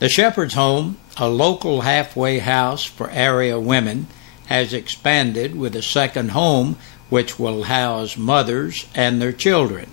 The Shepherd's Home, a local halfway house for area women, has expanded with a second home which will house mothers and their children.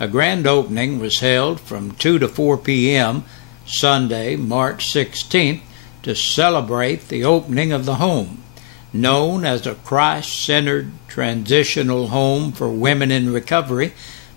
A grand opening was held from 2 to 4 p.m. Sunday, March 16th, to celebrate the opening of the home. Known as a Christ-centered transitional home for women in recovery,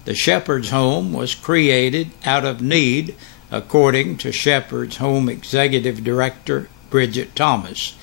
the Shepherd's Home was created out of need, according to Shepherd's Home Executive Director Bridget Thomas.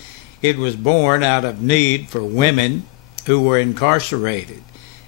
It was born out of need for women who were incarcerated.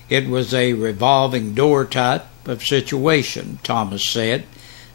It was a revolving door type of situation, Thomas said,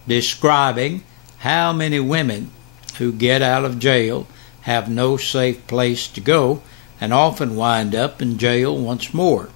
describing how many women who get out of jail have no safe place to go and often wind up in jail once more.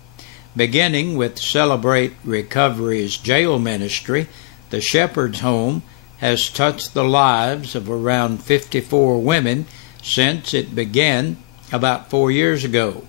Beginning with Celebrate Recovery's jail ministry, the Shepherd's Home has touched the lives of around 54 women since it began about 4 years ago.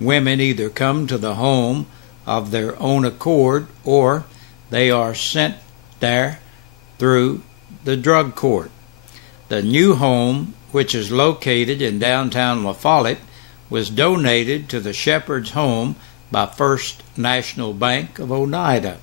Women either come to the home of their own accord or they are sent there through the drug court. The new home, which is located in downtown La Follette, was donated to the Shepherd's Home by First National Bank of Oneida.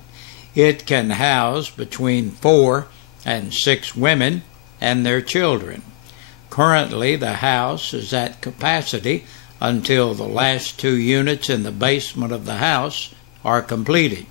It can house between 4 and 6 women and their children. Currently, the house is at capacity until the last 2 units in the basement of the house are completed.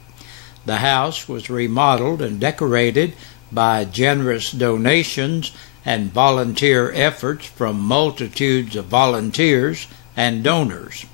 The house was remodeled and decorated by generous donations and volunteer efforts from multitudes of volunteers and donors.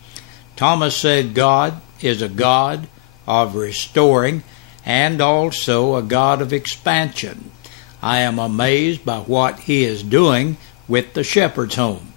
Thomas said God is a God of restoring and also a God of expansion. I am amazed by what He is doing with the Shepherd's Home.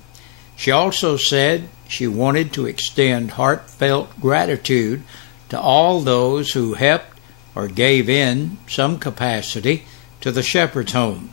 She also said she wanted to extend heartfelt gratitude to all those who helped or gave in some capacity to the Shepherd's Home.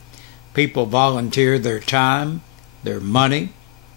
People volunteer their time, their money,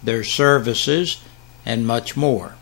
their services, and much more.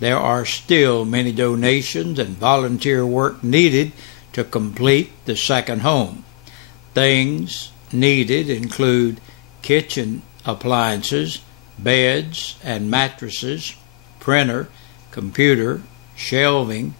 There are still many donations and volunteer work needed to complete the second home. Things needed include kitchen appliances, beds and mattresses, printer, computer, shelving,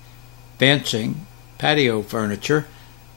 fencing, patio furniture,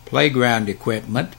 playground equipment,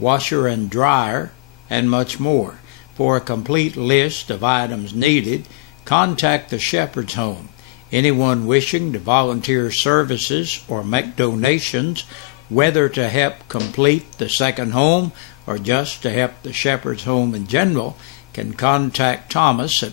washer and dryer, and much more. For a complete list of items needed, contact the Shepherd's Home. Anyone wishing to volunteer services or make donations, whether to help complete the second home or just to help the Shepherd's Home in general, can contact Thomas at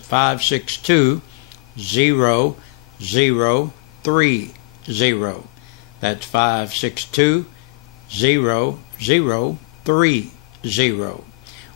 562-0030. That's 562-0030.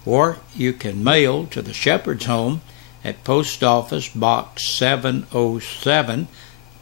Or you can mail to the Shepherd's Home at Post Office Box 707,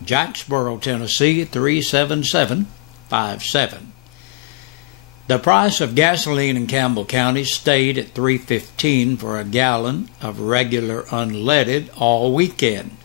Jacksboro, Tennessee 37757. The price of gasoline in Campbell County stayed at $3.15 for a gallon of regular unleaded all weekend.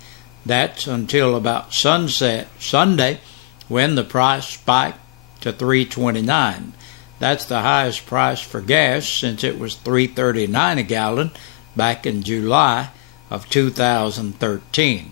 That's until about sunset Sunday, when the price spiked to $3.29. That's the highest price for gas since it was $3.39 a gallon back in July of 2013.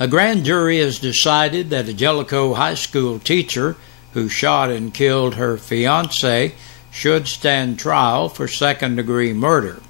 A grand jury has decided that a Jellicoe High School teacher who shot and killed her fiancé should stand trial for second-degree murder.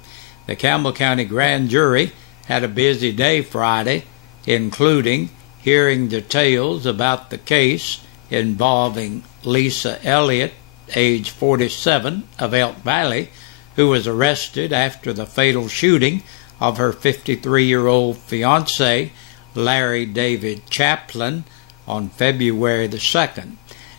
The Campbell County Grand Jury had a busy day Friday, including hearing details about the case involving Lisa Elliott, age 47, of Elk Valley, who was arrested after the fatal shooting of her 53-year-old fiancé, Larry David Chaplin, on February the 2nd.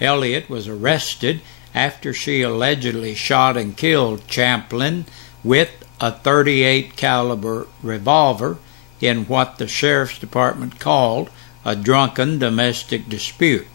Elliott was arrested after she allegedly shot and killed Chaplin with a .38 caliber revolver in what the Sheriff's Department called a drunken domestic dispute.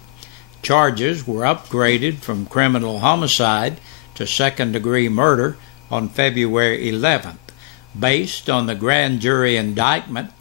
Charges were upgraded from criminal homicide to second-degree murder on February 11th. Based on the grand jury indictment,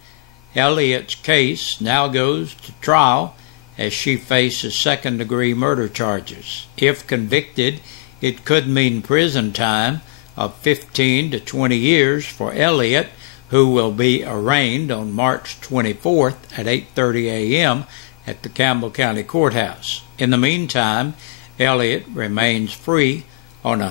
Elliott's case now goes to trial as she faces second-degree murder charges. If convicted, it could mean prison time of 15 to 20 years for Elliott, who will be arraigned on March 24th at 8:30 a.m. at the Campbell County Courthouse. In the meantime, Elliott remains free on a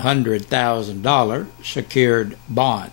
$100,000 secured bond.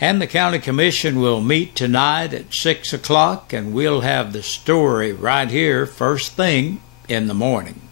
And the County Commission will meet tonight at 6 o'clock, and we'll have the story right here first thing in the morning.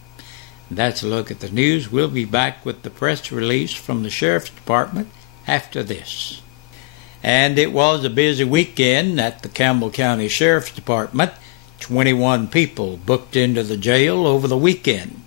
That's a look at the news. We'll be back with the press release from the Sheriff's Department after this. And it was a busy weekend at the Campbell County Sheriff's Department. 21 people booked into the jail over the weekend.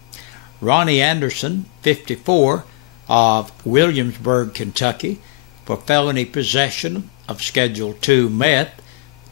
Ronnie Anderson, 54, of Williamsburg, Kentucky, for felony possession of Schedule II meth,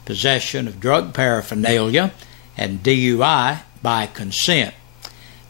possession of drug paraphernalia, and DUI by consent.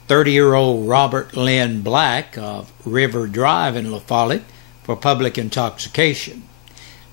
30-year-old Robert Lynn Black of River Drive in La Follette for public intoxication.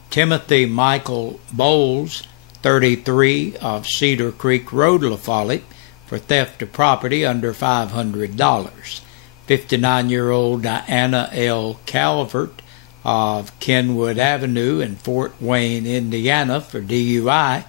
Timothy Michael Bowles, 33, of Cedar Creek Road, La Follette, for theft of property under $500. 59-year-old Diana L. Calvert of Kenwood Avenue in Fort Wayne, Indiana, for DUI,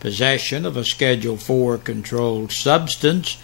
possession of a Schedule IV controlled substance,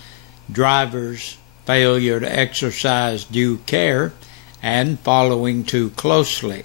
driver's failure to exercise due care, and following too closely.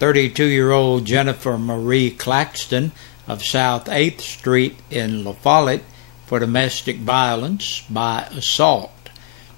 32-year-old Jennifer Marie Claxton of South 8th Street in La Follette for domestic violence by assault.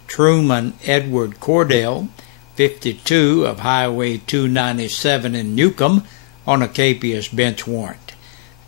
Truman Edward Cordell, 52, of Highway 297 in Newcomb, on a capious bench warrant.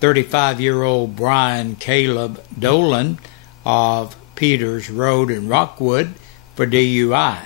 35-year-old Brian Caleb Dolan of Peters Road in Rockwood for DUI.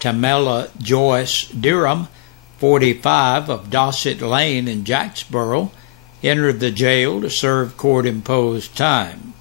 Tamela Joyce Durham, 45, of Dossett Lane in Jacksboro, entered the jail to serve court-imposed time.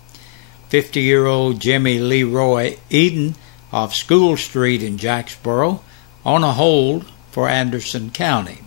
50-year-old Jimmy Leroy Eden of School Street in Jacksboro on a hold for Anderson County.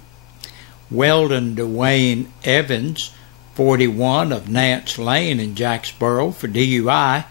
Weldon Dwayne Evans, 41, of Nance Lane in Jacksboro for DUI,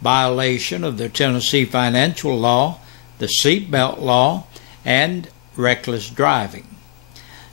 violation of the Tennessee financial law, the seatbelt law, and reckless driving.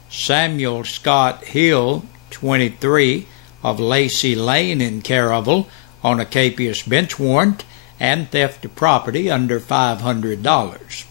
Samuel Scott Hill, 23, of Lacey Lane in Caravel, on a capious bench warrant and theft of property under $500.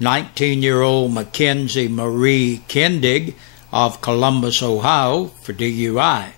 19-year-old Mackenzie Marie Kendig of Columbus, Ohio, for DUI.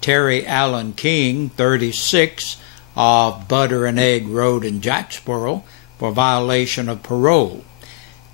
Terry Allen King, 36, of Butter and Egg Road in Jacksboro, for violation of parole.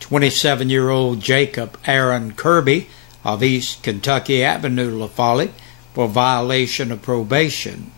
27-year-old Jacob Aaron Kirby of East Kentucky Avenue, La Follette, for violation of probation.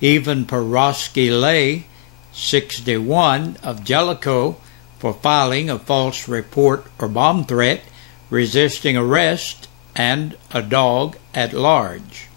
Evan Porosky Lay, 61, of Jellicoe, for filing a false report or bomb threat, resisting arrest, and a dog at large.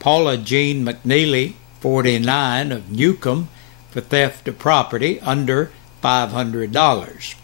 Paula Jean McNeely, 49, of Newcomb, for theft of property under $500.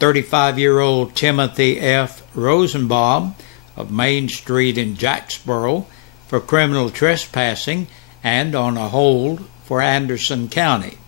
35-year-old Timothy F. Rosenbaum of Main Street in Jacksboro for criminal trespassing and on a hold for Anderson County.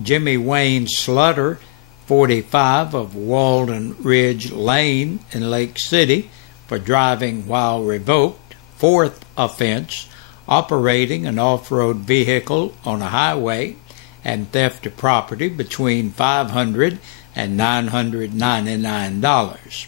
Jimmy Wayne Slutter, 45, of Walden Ridge Lane in Lake City for driving while revoked. Fourth offense, operating an off-road vehicle on a highway and theft of property between $500 and $999.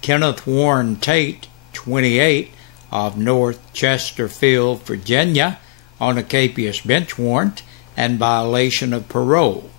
Kenneth Warren Tate, 28, of North Chesterfield, Virginia, on a capious bench warrant and violation of parole.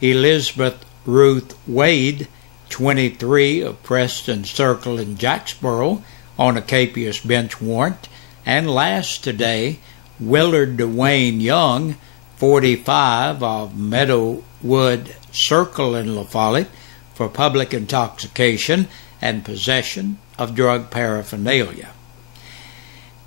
Elizabeth Ruth Wade, 23, of Preston Circle in Jacksboro, on a capious bench warrant. And last today, Willard Dwayne Young, 45, of Meadowwood Circle in La Follette, for public intoxication and possession of drug paraphernalia.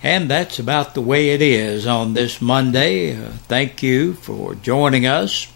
And that's about the way it is on this Monday. Thank you for joining us,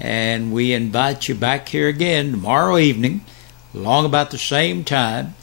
and we invite you back here again tomorrow evening, along about the same time,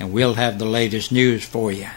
and we'll have the latest news for you.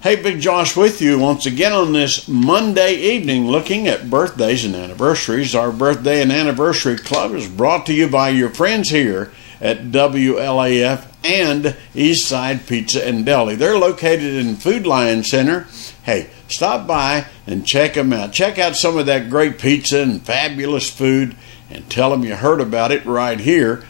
Hey, Big Josh with you once again on this Monday evening, looking at birthdays and anniversaries. Our Birthday and Anniversary Club is brought to you by your friends here at WLAF and Eastside Pizza and Deli. They're located in Food Lion Center. Hey, stop by and check them out. Check out some of that great pizza and fabulous food and tell them you heard about it right here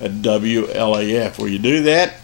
at WLAF. Will you do that?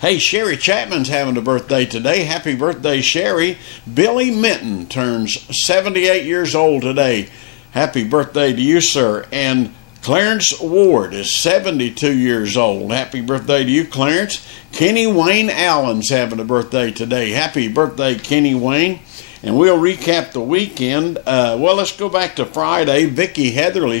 Hey, Sherry Chapman's having a birthday today. Happy birthday, Sherry. Billy Minton turns 78 years old today. Happy birthday to you, sir. And Clarence Ward is 72 years old. Happy birthday to you, Clarence. Kenny Wayne Allen's having a birthday today. Happy birthday, Kenny Wayne. And we'll recap the weekend. Well, let's go back to Friday. Vicki Heatherly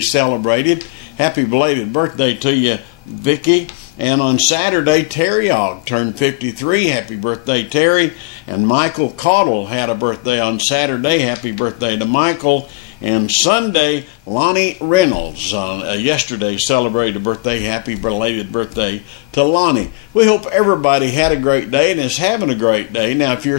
celebrated. Happy belated birthday to you, Vicki. And on Saturday, Terry Ogg turned 53. Happy birthday, Terry. And Michael Caudle had a birthday on Saturday. Happy birthday to Michael. And Sunday, Lonnie Reynolds yesterday celebrated a birthday. Happy belated birthday to Lonnie. We hope everybody had a great day and is having a great day. Now, if you're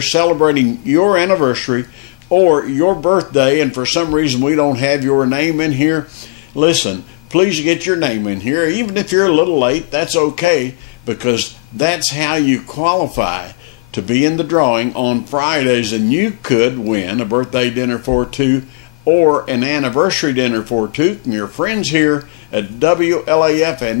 celebrating your anniversary or your birthday and for some reason we don't have your name in here, listen, please get your name in here. Even if you're a little late, that's okay, because that's how you qualify to be in the drawing on Fridays, and you could win a birthday dinner for two or an anniversary dinner for two from your friends here at WLAF and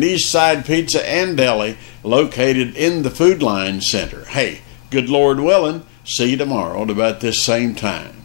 Eastside Pizza and Deli, located in the Food Lion Center. Hey, good Lord willing, see you tomorrow at about this same time.